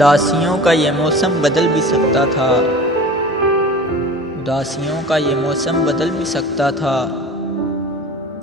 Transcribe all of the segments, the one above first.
उदासियों का ये मौसम बदल भी सकता था, उदासियों का ये मौसम बदल भी सकता था।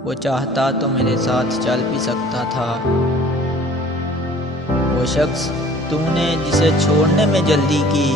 वो चाहता तो मेरे साथ चल भी सकता था। वो शख्स तूने जिसे छोड़ने में जल्दी की,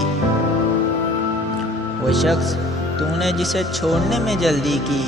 वो शख्स तूने जिसे छोड़ने में जल्दी की,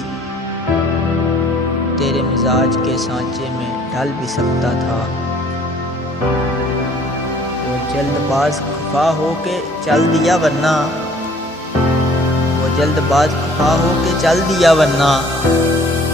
तेरे मिजाज के सांचे में ढल भी सकता था। वो जल्दबाज खफा होके चल दिया वरना, वो जल्दबाज खफा होके चल दिया वरना,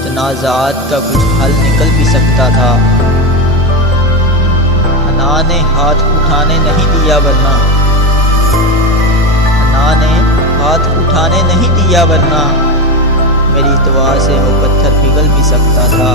तनाज़ात का कुछ हल निकल भी सकता था। अना ने हाथ उठाने नहीं दिया वरना, अना ने हाथ उठाने नहीं दिया वरना, मेरी दुआ से वो पत्थर पिघल भी सकता था।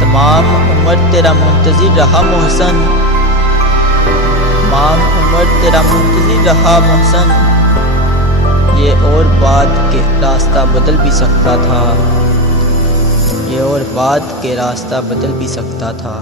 तमाम उम्र तेरा मुंतज़िर रहा मोहसन, तमाम उम्र तेरा मुंतज़िर रहा मोहसन, ये और बात के रास्ता बदल भी सकता था, ये और बात के रास्ता बदल भी सकता था।